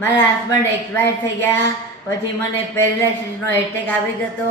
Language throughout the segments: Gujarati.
મારા હસબન્ડ એક્સપાયર થઈ ગયા, પછી મને પેરાલાઇસિસનો એટેક આવી ગયો હતો,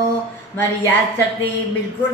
મારી યાદશક્તિ બિલકુલ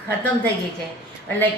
ખતમ થઈ ગઈ છે. એટલે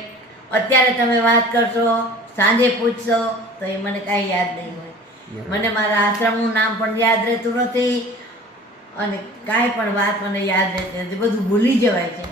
અત્યારે તમે વાત કરશો, સાંજે પૂછશો તો એ મને કાંઈ યાદ નહીં હોય. મને મારા આશ્રમનું નામ પણ યાદ રહેતું નથી અને કાંઈ પણ વાત મને યાદ રહેતી નથી, બધું ભૂલી જવાય છે.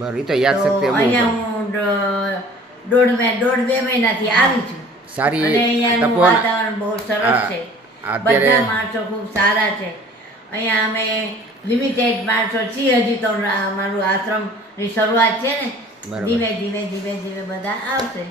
બરાબર, એ તો યાદ શક્તિ અહીંયા હું દોઢ બે મહિનાથી આવી છું. સારી અને અહીંયાનું તપોવન વાતાવરણ બહુ સરસ છે, બધા માણસો ખૂબ સારા છે. અહીંયા અમે લિમિટેડ માણસો છીએ, હજી તો અમારું આશ્રમની શરૂઆત છે ને, ધીમે ધીમે બધા આવશે.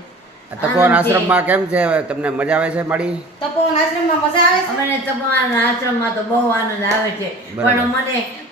તપોવન આશ્રમમાં કેમ છે, તમને મજા આવે છે મળી? તપોવન આશ્રમમાં મજા આવે છે? મને તપોવન આશ્રમમાં તો બહુ આનંદ આવે છે, પણ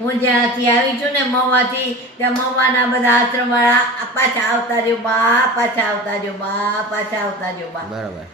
હું જ્યાંથી આવી છું ને મહુવાથી, ત્યાં મહુવાના બધા આશ્રમ વાળા પાછા આવતા રહ્યો બા, પાછા આવતા રહ્યો બા, પાછા આવતા રહ્યો બા. બરાબર.